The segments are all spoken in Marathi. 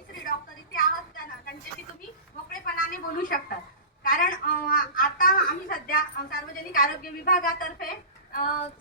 तिसरी डॉक्टर इथे आहात त्यांच्याशी तुम्ही मोकळेपणाने बोलू शकता. कारण आता आम्ही सध्या सार्वजनिक आरोग्य विभागातर्फे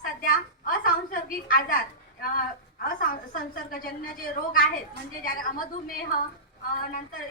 सध्या असंसर्गिक आजार, असंसर्गजन्य जे रोग आहेत म्हणजे ज्याला मधुमेह, नंतर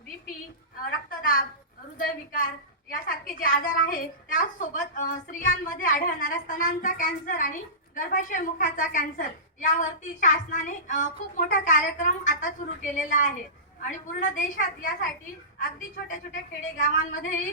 बीपी, रक्तदाब, हृदयविकार यासारखे जे आजार आहे त्यासोबत स्त्रियांमध्ये आढळणारा स्तनांचा कॅन्सर आणि गर्भाशय मुखाचा कॅन्सर यावरती शासनाने खूप मोठा कार्यक्रम आता सुरू केलेला आहे. आणि पूर्ण देशात यासाठी अगदी छोट्या छोट्या खेडे गावांमध्येही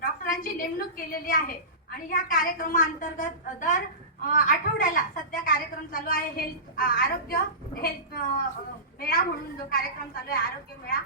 डॉक्टरांची नेमणूक केलेली आहे. आणि ह्या कार्यक्रमाअंतर्गत दर आठवड्याला सध्या कार्यक्रम चालू आहे हेल्थ मेळा म्हणून जो कार्यक्रम चालू आहे आरोग्य मेळा.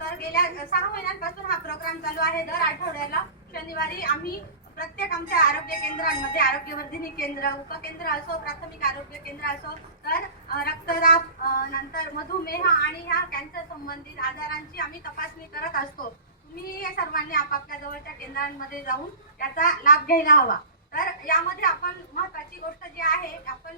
तर गेल्या 6 महिन्यांपासून हा प्रोग्राम चालू आहे. दर आठवड्याला शनिवारी आम्ही प्रत्येक आमच्या आरोग्य केंद्रांमध्ये आरोग्यवर्धिनी केंद्र, उपकेंद्र असो, प्राथमिक आरोग्य केंद्र असो, तर रक्तदाब, नंतर मधुमेह आणि ह्या कॅन्सर संबंधित आजारांची आम्ही तपासणी करत असतो. तुम्ही या सर्वांनी आपापल्या जवळच्या केंद्रांमध्ये जाऊन याचा लाभ घ्यायला हवा. तर यामध्ये आपण महत्त्वाची गोष्ट जी आहे, आपण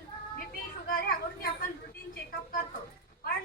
बीपी, शुगर ह्या गोष्टी आपण रुटीन चेकअप करतो. पण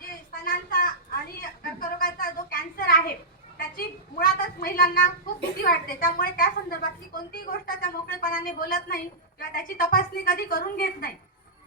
जे स्तनांचा आणि कर्करोगाचा जो कॅन्सर आहे त्याची मुळातच महिलांना खूप भीती वाटते. त्यामुळे त्या संदर्भातली कोणतीही गोष्ट त्या मोकळेपणाने बोलत नाही किंवा त्याची तपासणी कधी करून घेत नाही.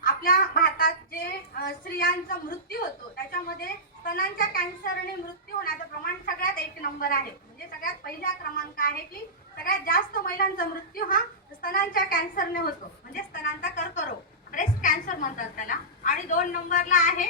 आपल्या भारतात जे स्त्रियांचा मृत्यू होतो त्याच्यामध्ये स्तनांच्या कॅन्सरने मृत्यू होण्याचं प्रमाण सगळ्यात 1 नंबर आहे. म्हणजे सगळ्यात पहिला क्रमांक आहे की सगळ्यात जास्त महिलांचा मृत्यू हा स्तनांच्या कॅन्सरने होतो, म्हणजे स्तनांचा कर्करोग, ब्रेस्ट कॅन्सर म्हणतात त्याला. आणि 2 नंबरला आहे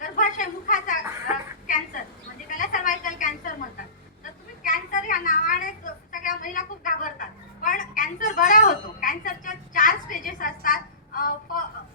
गर्भाशय मुखाचा कॅन्सर, म्हणजे त्याला सर्वायकल कॅन्सर म्हणतात. तर तुम्ही कॅन्सर या नावाने सगळ्या महिला खूप घाबरतात, पण कॅन्सर बरा होतो. कॅन्सरच्या 4 स्टेजेस असतात,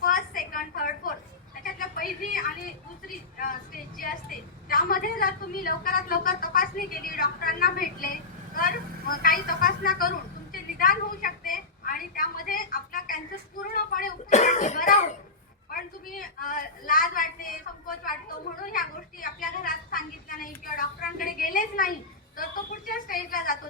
फर्स्ट, सेकंड, थर्ड, फोर्थ. त्याच्यातल्या पहिली आणि दुसरी स्टेज जी असते त्यामध्ये जर तुम्ही लवकरात लवकर तपासणी केली, डॉक्टरांना भेटले, तर काही तपासण्या करून तुमचे निदान होऊ शकते आणि त्यामध्ये आपला कॅन्सर पूर्णपणे उपचाराने बरा होतो. पण तुम्ही लाज वाटते, संकोच वाटतो म्हणून ह्या गोष्टी आपल्या घरात सांगितल्या नाही किंवा डॉक्टरांकडे गेलेच नाही, तर तो पुढच्या स्टेजला जातो,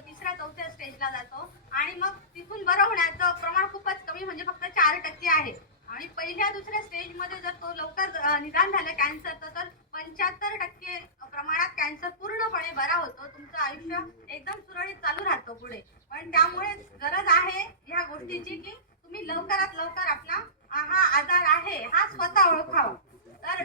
3ऱ्या 4थ्या स्टेजला जातो आणि मग तिथून बरं होण्याचं प्रमाण खूपच कमी, म्हणजे फक्त 4% आहे. आणि पहिल्या 2ऱ्या स्टेजमध्ये जर तो लवकर निदान झालं कॅन्सरचं, तर 75% प्रमाणात कॅन्सर पूर्णपणे बरा होतो. तुमचं आयुष्य एकदम सुरळीत चालू राहतो पुढे. पण त्यामुळे गरज आहे ह्या गोष्टीची की तुम्ही लवकरात लवकर आपला हा आजार आहे हा स्वतः ओळखावा. तर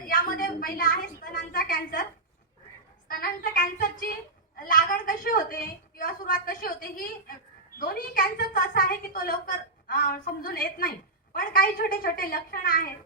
यामध्ये पहिला आहे स्तनांचा कॅन्सर. स्तनांच्या कॅन्सरची लागण कशी होते किंवा सुरुवात कशी होते, ही दोन्ही कॅन्सरचं असं आहे की तो लवकर समजून येत नाही. पण काही छोटे छोटे लक्षण आहेत,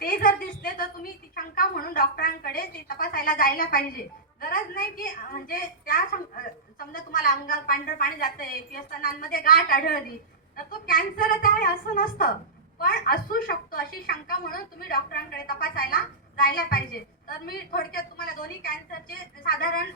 ते जर दिसले तर तुम्ही ती शंका म्हणून डॉक्टरांकडे ते तपासायला जायला पाहिजे. गरज नाही की म्हणजे त्या समजा तुम्हाला अंगावर पांढरं पाणी जातंय किंवा स्तनांमध्ये गाठ आढळली तर तो कॅन्सरच आहे असं नसतं, पण असू शकतो अशी शंका म्हणून तुम्ही डॉक्टरांकडे तपासायला जायला पाहिजे. तर मी थोडक्यात तुम्हाला दोन्ही कॅन्सरचे साधारण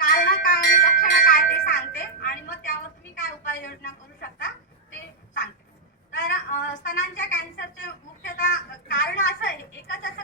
कारण काय आणि लक्षणं काय ते सांगते आणि मग त्यावर तुम्ही काय उपाययोजना करू शकता ते सांगते. तर स्तनांच्या कॅन्सरचे मुख्यतः कारण एकच असं